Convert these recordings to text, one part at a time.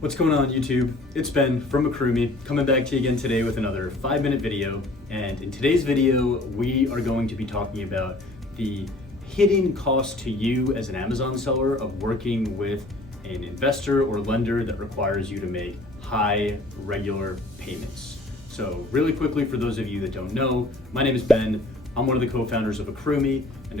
What's going on YouTube? It's Ben from Akrumi coming back to you again today with another 5-minute video. And in today's video, we are going to be talking about the hidden cost to you as an Amazon seller of working with an investor or lender that requires you to make high regular payments. So really quickly, for those of you that don't know, my name is Ben. I'm one of the co-founders of Akrumi, and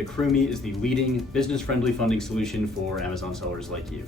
Akrumi is the leading business-friendly funding solution for Amazon sellers like you.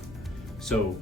So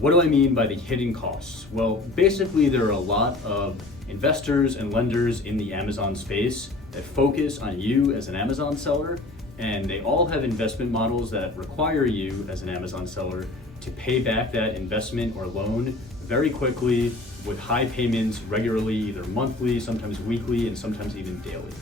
what do I mean by the hidden costs? Well, basically there are a lot of investors and lenders in the Amazon space that focus on you as an Amazon seller, and they all have investment models that require you as an Amazon seller to pay back that investment or loan very quickly with high payments regularly, either monthly, sometimes weekly, and sometimes even daily.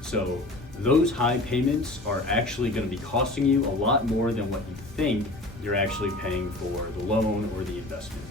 So those high payments are actually going to be costing you a lot more than what you think you're actually paying for the loan or the investment.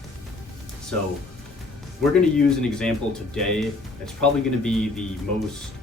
So we're going to use an example today that's probably going to be the most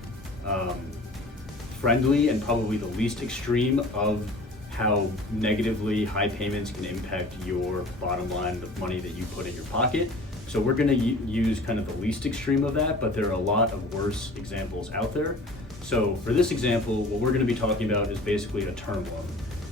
friendly and probably the least extreme of how negatively high payments can impact your bottom line, the money that you put in your pocket. So we're going to use kind of the least extreme of that, but there are a lot of worse examples out there. So for this example, what we're going to be talking about is basically a term loan.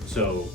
So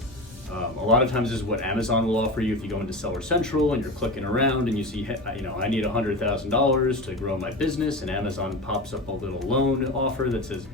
a lot of times this is what Amazon will offer you if you go into Seller Central and you're clicking around and you see, I need $100,000 to grow my business, and Amazon pops up a little loan offer that says,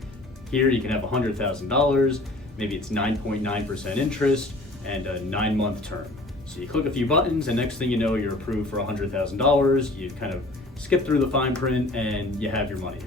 here you can have $100,000, maybe it's 9.9% interest and a 9-month term. So you click a few buttons and next thing you know, you're approved for $100,000. You kind of skip through the fine print and you have your money.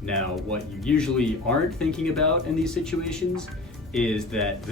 Now, what you usually aren't thinking about in these situations is that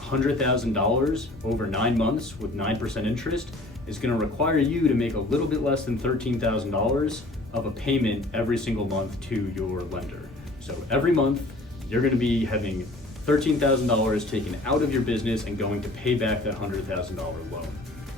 $100,000 over 9 months with 9% interest is going to require you to make a little bit less than $13,000 of a payment every single month to your lender. So every month you're going to be having $13,000 taken out of your business and going to pay back that $100,000 loan.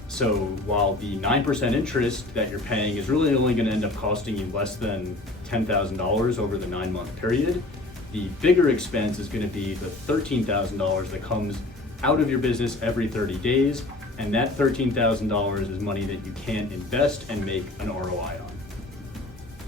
So while the 9% interest that you're paying is really only going to end up costing you less than $10,000 over the 9-month period, the bigger expense is going to be the $13,000 that comes out of your business every 30 days, and that $13,000 is money that you can't invest and make an ROI on.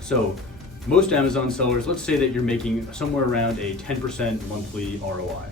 So most Amazon sellers, let's say that you're making somewhere around a 10% monthly ROI.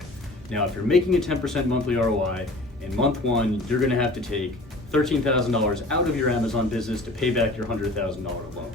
Now, if you're making a 10% monthly ROI, in month 1, you're going to have to take $13,000 out of your Amazon business to pay back your $100,000 loan.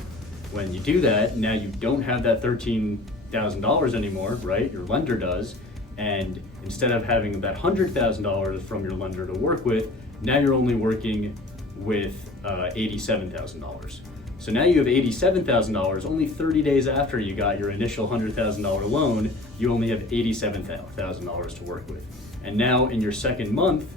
When you do that, now you don't have that $13,000 anymore, right? Your lender does. And instead of having that $100,000 from your lender to work with, now you're only working with $87,000. So now you have $87,000. Only 30 days after you got your initial $100,000 loan, you only have $87,000 to work with. And now in your second month,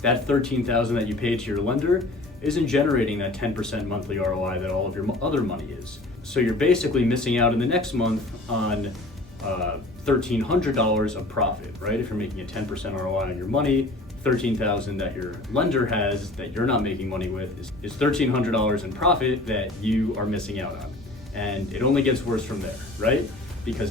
that $13,000 that you paid to your lender isn't generating that 10% monthly ROI that all of your other money is. So you're basically missing out in the next month on $1,300 of profit, right? If you're making a 10% ROI on your money, $13,000 that your lender has that you're not making money with is $1,300 in profit that you are missing out on. And it only gets worse from there, right? Because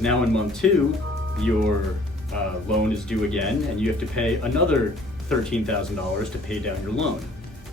now in month 2, your loan is due again, and you have to pay another $13,000 to pay down your loan.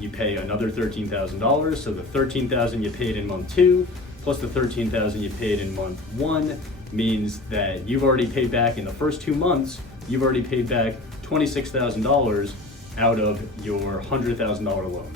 You pay another $13,000, so the $13,000 you paid in month 2 plus the $13,000 you paid in month 1 means that you've already paid back in the first 2 months, you've already paid back $26,000 out of your $100,000 loan.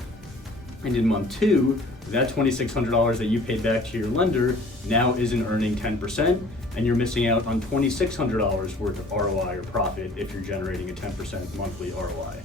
And in month 2, that $2,600 that you paid back to your lender now isn't earning 10%, and you're missing out on $2,600 worth of ROI or profit if you're generating a 10% monthly ROI.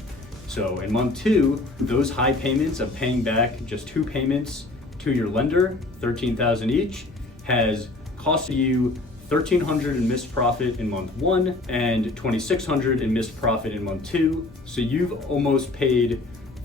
So in month 2, those high payments of paying back just 2 payments to your lender, $13,000 each, has cost you $1,300 in missed profit in month 1 and $2,600 in missed profit in month 2. So you've almost paid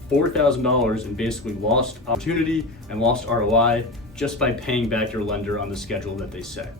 $4,000 and basically lost opportunity and lost ROI just by paying back your lender on the schedule that they set.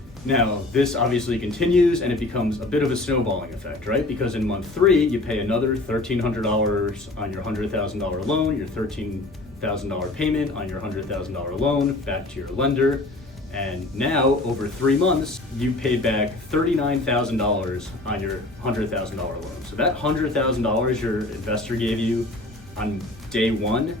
Now, this obviously continues and it becomes a bit of a snowballing effect, right? Because in month 3, you pay another $1,300 on your $100,000 loan, your $13,000 payment on your $100,000 loan back to your lender. And now, over 3 months, you paid back $39,000 on your $100,000 loan. So that $100,000 your investor gave you on day one,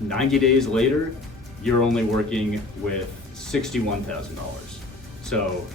90 days later, you're only working with $61,000. So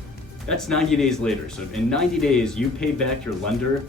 that's 90 days later. So in 90 days, you paid back your lender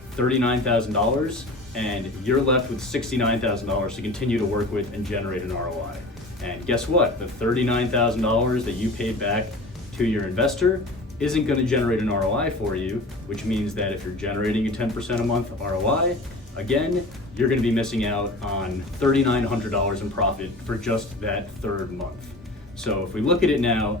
$39,000 and you're left with $69,000 to continue to work with and generate an ROI. And guess what? The $39,000 that you paid back to your investor isn't going to generate an ROI for you, which means that if you're generating a 10% a month ROI, again, you're going to be missing out on $3,900 in profit for just that third month. So if we look at it now,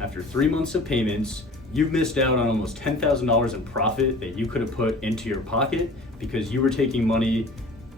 after 3 months of payments, you've missed out on almost $10,000 in profit that you could have put into your pocket because you were taking money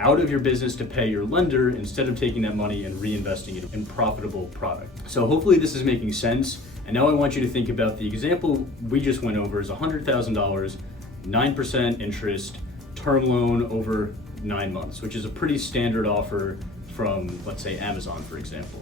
out of your business to pay your lender instead of taking that money and reinvesting it in profitable product. So hopefully this is making sense. And now I want you to think about the example we just went over is $100,000, 9% interest, term loan over 9 months, which is a pretty standard offer from, let's say, Amazon, for example.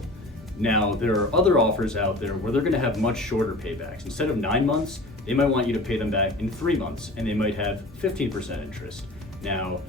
Now, there are other offers out there where they're gonna have much shorter paybacks. Instead of 9 months, they might want you to pay them back in 3 months, and they might have 15% interest. Now,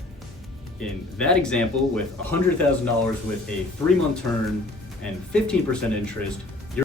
in that example, with $100,000 with a 3-month term and 15% interest,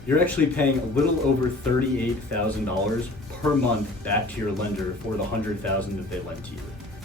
you're actually paying a little over $38,000 per month back to your lender for the $100,000 that they lent to you.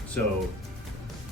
So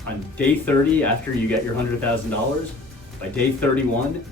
on day 30, after you get your $100,000, by day 31,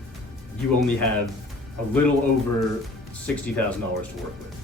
you only have a little over $60,000 to work with.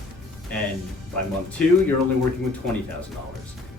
And by month 2, you're only working with $20,000.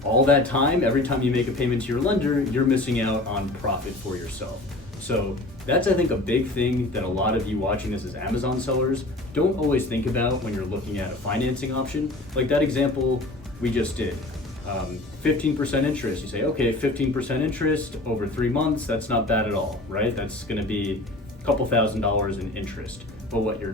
All that time, every time you make a payment to your lender, you're missing out on profit for yourself. So that's, I think, a big thing that a lot of you watching this as Amazon sellers don't always think about when you're looking at a financing option. Like that example we just did, 15% interest. You say, okay, 15% interest over 3 months, that's not bad at all, right? That's gonna be a couple $1,000s in interest. But what you're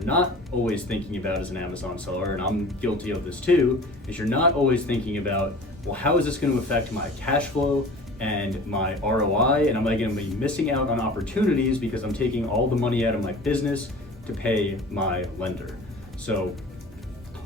not always thinking about as an Amazon seller, and I'm guilty of this too, is you're not always thinking about, well, how is this going to affect my cash flow and my ROI? And am I going to be missing out on opportunities because I'm taking all the money out of my business to pay my lender? So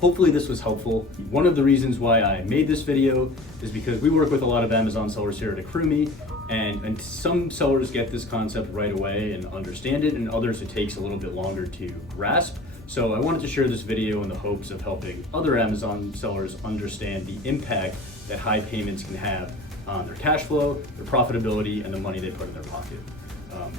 hopefully this was helpful. One of the reasons why I made this video is because we work with a lot of Amazon sellers here at AccrueMe, and some sellers get this concept right away and understand it, and others it takes a little bit longer to grasp. So I wanted to share this video in the hopes of helping other Amazon sellers understand the impact that high payments can have on their cash flow, their profitability, and the money they put in their pocket.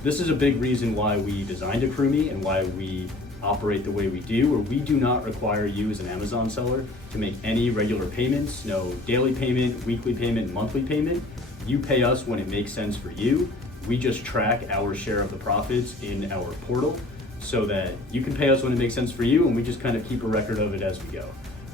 This is a big reason why we designed AccrueMe and why we operate the way we do, where we do not require you as an Amazon seller to make any regular payments, no daily payment, weekly payment, monthly payment. You pay us when it makes sense for you. We just track our share of the profits in our portal so that you can pay us when it makes sense for you, and we just kind of keep a record of it as we go.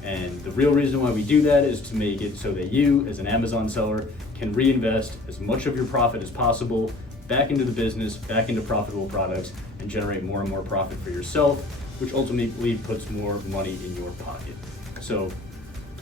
And the real reason why we do that is to make it so that you, as an Amazon seller, can reinvest as much of your profit as possible back into the business, back into profitable products, and generate more and more profit for yourself, which ultimately puts more money in your pocket. So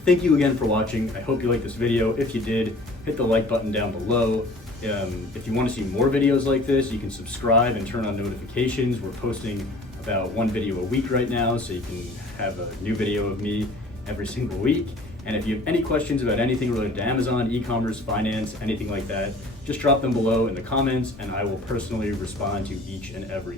thank you again for watching. I hope you liked this video. If you did, hit the like button down below. If you want to see more videos like this, you can subscribe and turn on notifications. We're posting about 1 video a week right now, so you can have a new video of me every single week. And if you have any questions about anything related to Amazon, e-commerce, finance, anything like that, just drop them below in the comments and I will personally respond to each and every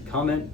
comment.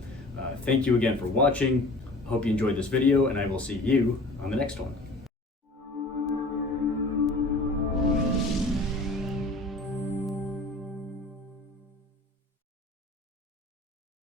Thank you again for watching. Hope you enjoyed this video, and I will see you on the next one.